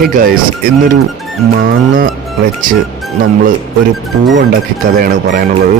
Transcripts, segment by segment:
Hey guys, ഇന്നൊരു മാങ്ങ വെച്ച് നമ്മൾ ഒരു പൂവുണ്ടാക്കിയ കഥയാണ് പറയാനുള്ളത്.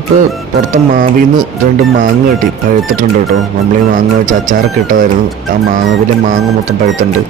അപ്പോൾ പുറത്തെ മാവിൽ നിന്ന് 2 മാങ്ങ കിട്ടി, പഴുത്തിട്ടുണ്ട് കേട്ടോ. നമ്മൾ ഈ മാങ്ങ വെച്ച് അച്ചാറൊക്കെ ഇട്ടതായിരുന്നു. ആ മാവിലെ മാങ്ങ മൊത്തം പഴുത്തുണ്ട്.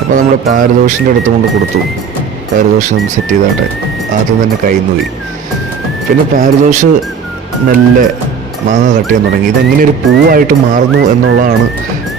അപ്പോൾ നമ്മൾ പാരിതോഷിൻ്റെ അടുത്ത് കൊണ്ട് കൊടുത്തു. പാരിതോഷം സെറ്റ് ചെയ്താട്ടെ ആദ്യം തന്നെ കയ്യിൽ പോയി. പിന്നെ പാരിതോഷ് മെല്ലെ മാങ്ങ കട്ട് ചെയ്യാൻ തുടങ്ങി. ഇതെങ്ങനെ ഒരു പൂവായിട്ട് മാറുന്നു എന്നുള്ളതാണ്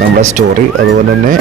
നമ്മുടെ സ്റ്റോറി. അതുപോലെ തന്നെ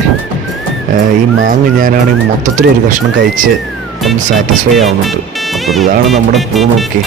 ഈ മാങ്ങ ഞാനാണെങ്കിൽ മൊത്തത്തിലൊരു കഷ്ണം കഴിച്ച് ഒന്ന് സാറ്റിസ്ഫൈ ആവുന്നുണ്ട്. അപ്പോൾ ഇതാണ് നമ്മുടെ പൂ. നോക്കി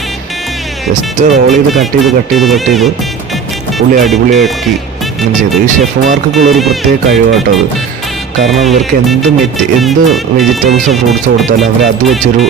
ജസ്റ്റ് റോൾ ചെയ്ത് കട്ട് ചെയ്ത് പുള്ളി അടിപൊളിയാക്കി ഇങ്ങനെ ചെയ്തു. ഈ ഷെഫുമാർക്കൊക്കെ ഉള്ളൊരു പ്രത്യേക കഴിവാട്ടത്. കാരണം ഇവർക്ക് എന്ത് വെജിറ്റബിൾസോ ഫ്രൂട്ട്സോ കൊടുത്താലും അവർ അത് വെച്ചൊരു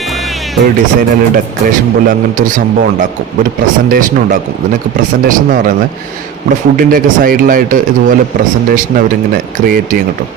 ഡിസൈൻ അല്ലെങ്കിൽ ഡെക്കറേഷൻ പോലെ അങ്ങനത്തെ ഒരു സംഭവം ഉണ്ടാക്കും, ഒരു പ്രസൻറ്റേഷൻ ഉണ്ടാക്കും. ഇതിനൊക്കെ പ്രസൻറ്റേഷൻ എന്ന് പറയുന്നത് നമ്മുടെ ഫുഡിൻ്റെയൊക്കെ സൈഡിലായിട്ട് ഇതുപോലെ പ്രസൻറ്റേഷൻ അവരിങ്ങനെ ക്രിയേറ്റ് ചെയ്യും കേട്ടോ.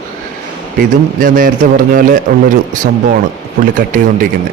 അപ്പം ഇതും ഞാൻ നേരത്തെ പറഞ്ഞ പോലെ ഉള്ളൊരു സംഭവമാണ് പുള്ളി കട്ട് ചെയ്തുകൊണ്ടിരിക്കുന്നത്.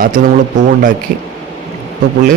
ആദ്യം നമ്മൾ പൂവുണ്ടാക്കി. ഇപ്പോൾ പുള്ളി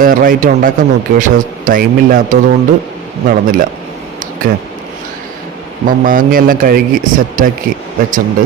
വേറെ ഐറ്റം ഉണ്ടാക്കാൻ നോക്കി, പക്ഷെ ടൈമില്ലാത്തത് കൊണ്ട് നടന്നില്ല. ഓക്കെ, അപ്പം മാങ്ങയെല്ലാം കഴുകി സെറ്റാക്കി വെച്ചിട്ടുണ്ട്.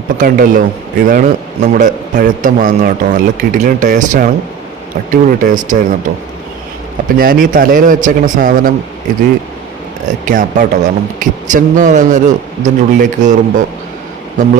അപ്പം കണ്ടല്ലോ, ഇതാണ് നമ്മുടെ പഴുത്ത മാങ്ങ കേട്ടോ. നല്ല കിടിലൻ ടേസ്റ്റാണ്, അടിപൊളി ടേസ്റ്റായിരുന്നു കേട്ടോ. അപ്പം ഞാൻ ഈ തലയിൽ വെച്ചേക്കണ സാധനം ഇത് ക്യാപ്പാട്ടോ. കാരണം കിച്ചൺ എന്ന് പറയുന്നൊരു ഇതിൻ്റെ ഉള്ളിലേക്ക് കയറുമ്പോൾ നമ്മൾ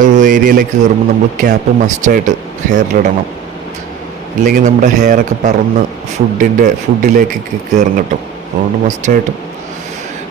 ഒരു ഏരിയയിലേക്ക് കയറുമ്പോൾ നമ്മൾ ക്യാപ്പ് മസ്റ്റായിട്ട് ഹെയറിലിടണം, അല്ലെങ്കിൽ നമ്മുടെ ഹെയറൊക്കെ പറന്ന് ഫുഡിലേക്ക് കയറും കേട്ടോ. അതുകൊണ്ട് മസ്റ്റായിട്ടും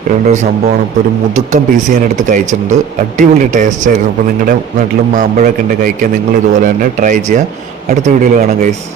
ഇടേണ്ട ഒരു സംഭവമാണ്. ഇപ്പോൾ ഒരു മുതുക്കം പീസ് ഞാനെടുത്ത് കഴിച്ചിട്ടുണ്ട്, അടിപൊളി ടേസ്റ്റായിരുന്നു. അപ്പോൾ നിങ്ങളുടെ നാട്ടിലും മാമ്പഴമൊക്കെ ഉണ്ട് കഴിക്കാൻ, നിങ്ങൾ ഇതുപോലെ തന്നെ ട്രൈ ചെയ്യുക. അടുത്ത വീഡിയോയിൽ കാണാം ഗൈസ്.